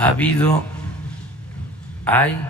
ha habido, hay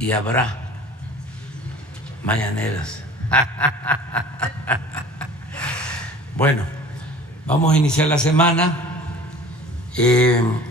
y habrá mañaneras. Bueno, vamos a iniciar la semana.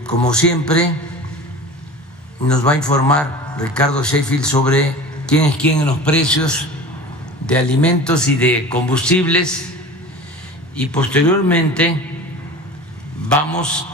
Como siempre, nos va a informar Ricardo Sheffield sobre quién es quién en los precios de alimentos y de combustibles, y posteriormente vamos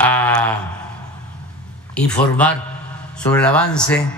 a informar sobre el avance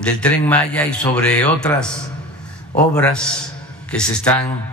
del Tren Maya y sobre otras obras que se están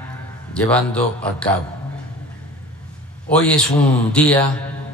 llevando a cabo. Hoy es un día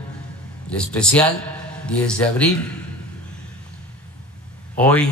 especial, 10 de abril. Hoy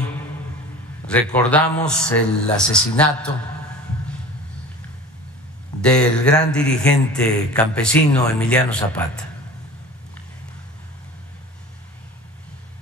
recordamos el asesinato del gran dirigente campesino Emiliano Zapata.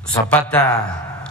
Zapata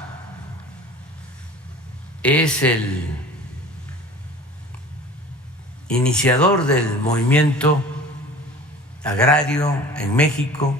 es el iniciador del movimiento agrario en México.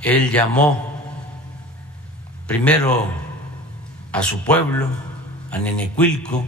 Él llamó primero a su pueblo, a Nenecuilco,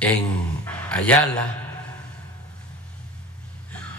en Ayala,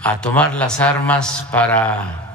a tomar las armas para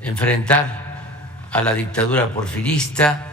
enfrentar a la dictadura porfirista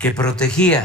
que protegía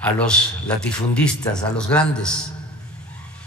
a los latifundistas, a los grandes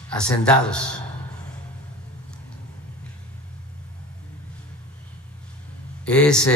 hacendados. Es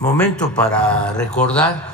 momento para recordar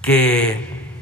que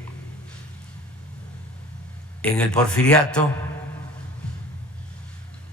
en el porfiriato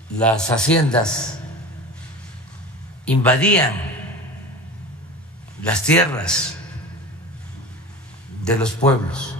las haciendas invadían las tierras de los pueblos,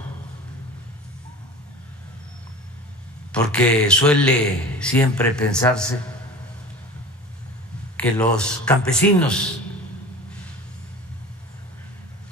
porque suele siempre pensarse que los campesinos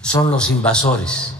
son los invasores,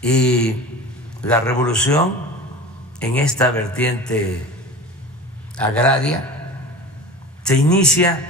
y la revolución en esta vertiente agraria se inicia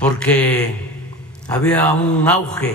porque había un auge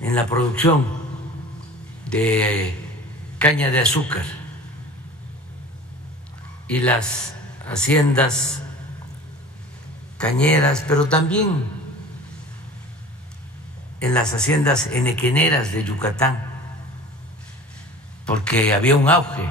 en la producción de caña de azúcar, y las haciendas cañeras, pero también en las haciendas enequeneras de Yucatán, porque había un auge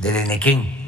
del enequén.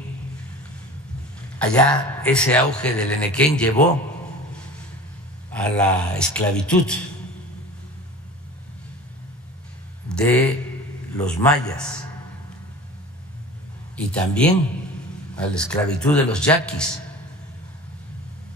Allá ese auge del enequén llevó a la esclavitud de los mayas y también a la esclavitud de los yaquis,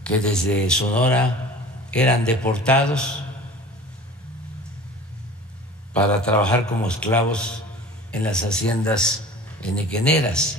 que desde Sonora eran deportados para trabajar como esclavos en las haciendas enequeneras.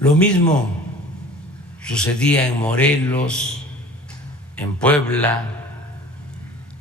Lo mismo sucedía en Morelos, en Puebla,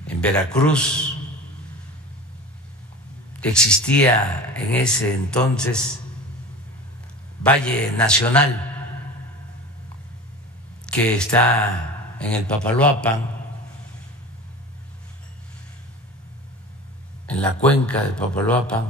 en Veracruz. Existía en ese entonces Valle Nacional, que está en el Papaloapan, en la cuenca del Papaloapan,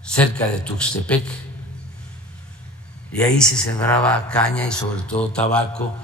cerca de Tuxtepec, y ahí se sembraba caña y sobre todo tabaco,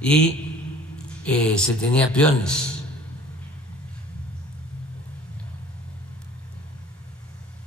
y se tenía peones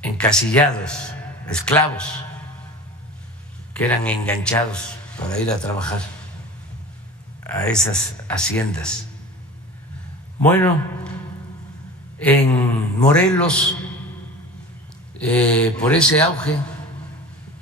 encasillados, esclavos que eran enganchados para ir a trabajar a esas haciendas. Bueno, en Morelos, por ese auge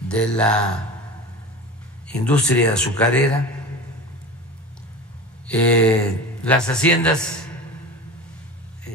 de la industria azucarera, las haciendas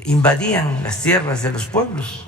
invadían las tierras de los pueblos.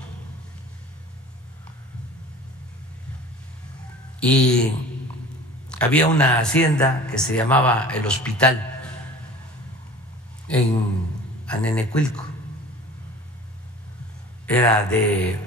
Y había una hacienda que se llamaba El Hospital en Anenecuilco, era de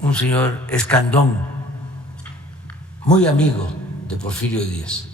un señor Escandón, muy amigo de Porfirio Díaz.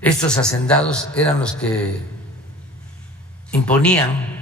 Estos hacendados eran los que imponían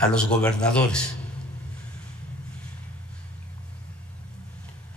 a los gobernadores.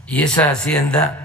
Y esa hacienda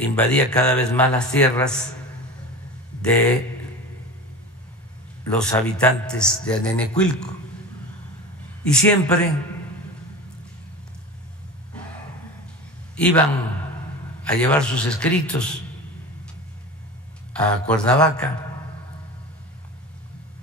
invadía cada vez más las tierras de los habitantes de Anenecuilco. Y siempre iban a llevar sus escritos a Cuernavaca,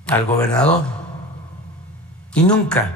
al gobernador, y nunca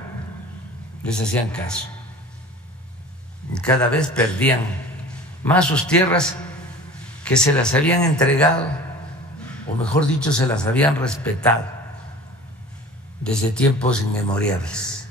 les hacían caso. Y cada vez perdían más sus tierras que se las habían entregado, o mejor dicho, se las habían respetado desde tiempos inmemoriales,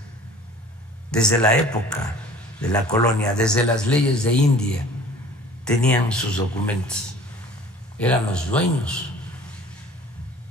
desde la época de la colonia, desde las leyes de India, tenían sus documentos, eran los dueños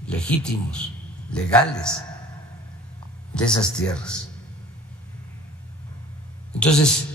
legítimos, legales de esas tierras. Entonces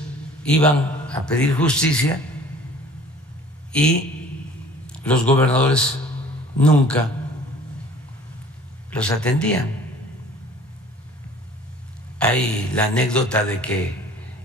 iban a pedir justicia y los gobernadores nunca los atendían. Hay la anécdota de que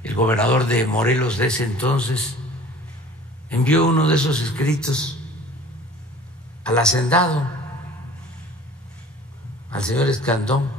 el gobernador de Morelos de ese entonces envió uno de esos escritos al hacendado, al señor Escandón,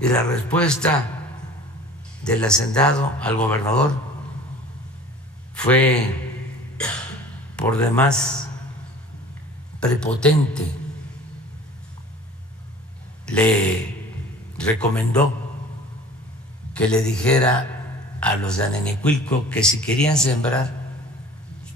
y la respuesta del hacendado al gobernador fue por demás prepotente. Le recomendó que le dijera a los de Anenecuilco que si querían sembrar,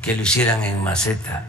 que lo hicieran en maceta.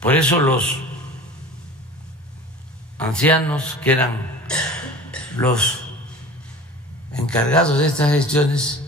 Por eso los ancianos, que eran los encargados de estas gestiones,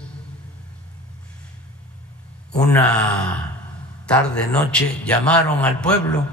una tarde, noche, llamaron al pueblo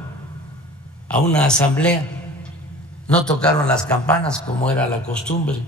a una asamblea. No tocaron las campanas como era la costumbre.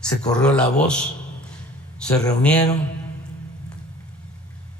Se corrió la voz, se reunieron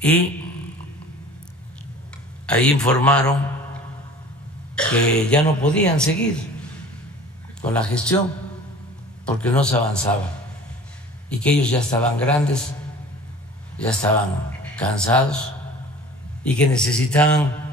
y ahí informaron que ya no podían seguir con la gestión porque no se avanzaba y que ellos ya estaban grandes, ya estaban cansados y que necesitaban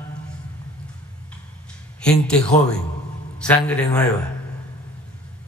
gente joven, sangre nueva,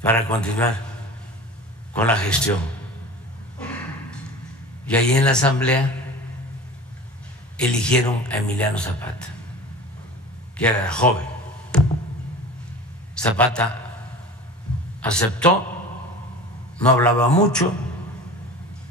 para continuar con la gestión. Y ahí en la asamblea eligieron a Emiliano Zapata, que era joven. Zapata aceptó, no hablaba mucho,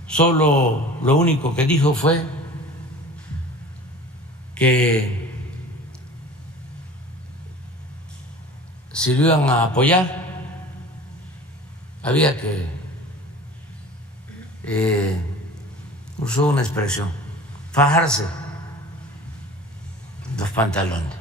solo lo único que dijo fue que si lo iban a apoyar había que, usó una expresión, fajarse los pantalones.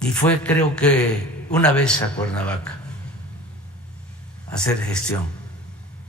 Y fue, creo que una vez a Cuernavaca a hacer gestión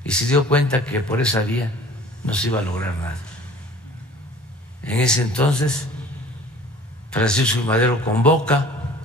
y se dio cuenta que por esa vía no se iba a lograr nada. En ese entonces Francisco Madero convoca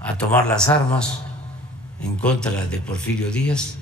a tomar las armas en contra de Porfirio Díaz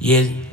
y él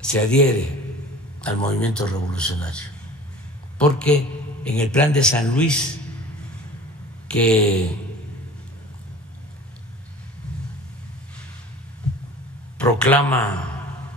se adhiere al movimiento revolucionario, porque en el plan de San Luis que proclama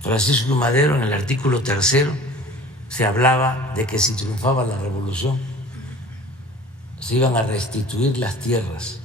Francisco Madero en el artículo 3 se hablaba de que si triunfaba la revolución se iban a restituir las tierras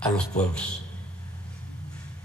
a los pueblos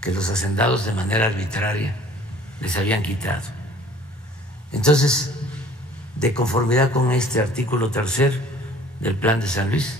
que los hacendados de manera arbitraria les habían quitado. Entonces, de conformidad con este artículo 3 del Plan de San Luis,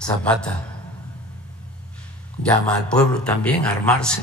Zapata llama al pueblo también a armarse,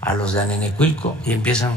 a los de Anenecuilco, y empiezan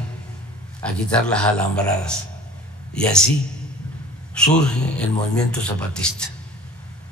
a quitar las alambradas. Y así surge el movimiento zapatista.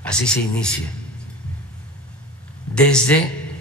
Así se inicia. Desde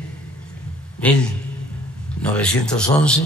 1911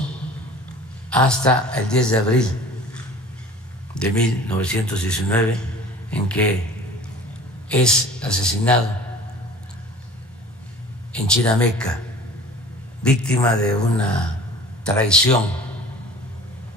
hasta el 10 de abril de 1919, en que es asesinado en Chinameca, víctima de una traición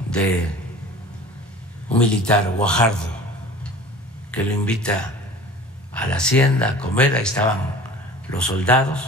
de un militar, Guajardo, que lo invita a la hacienda a comer. Ahí estaban los soldados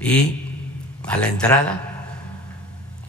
y a la entrada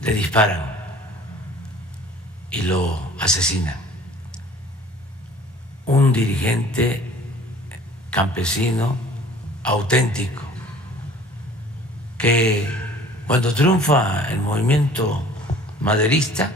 le disparan y lo asesinan. Un dirigente campesino auténtico que cuando triunfa el movimiento maderista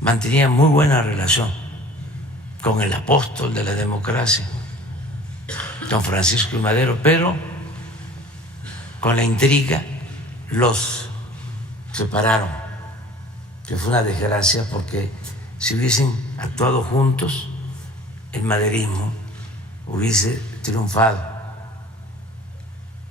mantenía muy buena relación con el apóstol de la democracia, don Francisco I. Madero, pero con la intriga los separaron, que fue una desgracia, porque si hubiesen actuado juntos, el maderismo hubiese triunfado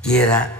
y era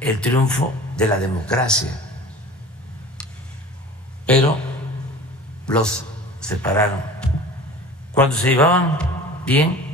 el triunfo de la democracia, pero los separaron. Cuando se llevaban bien,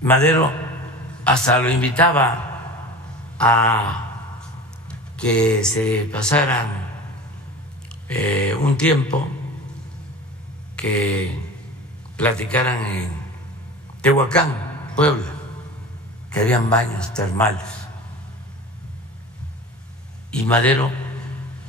Madero hasta lo invitaba a que se pasaran un tiempo, que platicaran en Tehuacán, Puebla, que habían baños termales. Y Madero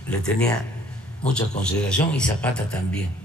le tenía mucha consideración, y Zapata también,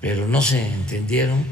pero no se entendieron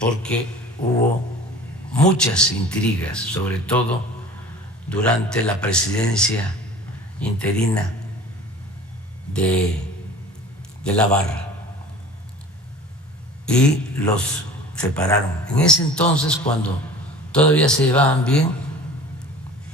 porque hubo muchas intrigas, sobre todo durante la presidencia interina de la Barra, y los separaron. En ese entonces, cuando todavía se llevaban bien,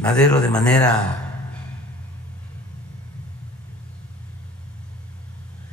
Madero, de manera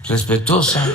respetuosa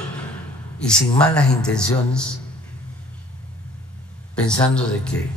y sin malas intenciones, pensando de que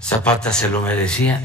Zapata se lo merecía,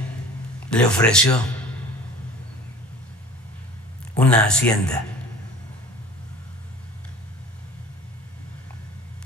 le ofreció una hacienda.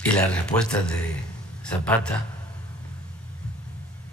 Y la respuesta de Zapata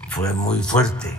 fue muy fuerte,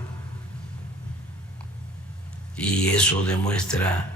y eso demuestra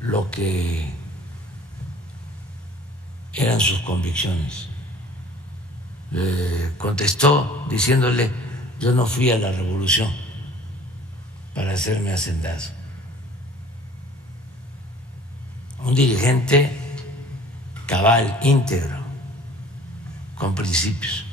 lo que eran sus convicciones. Le contestó diciéndole: yo no fui a la revolución para hacerme hacendado. Un dirigente cabal, íntegro, con principios.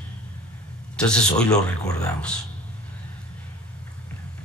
Entonces hoy lo recordamos.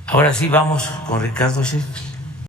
Ahora sí vamos con Ricardo Sheffield.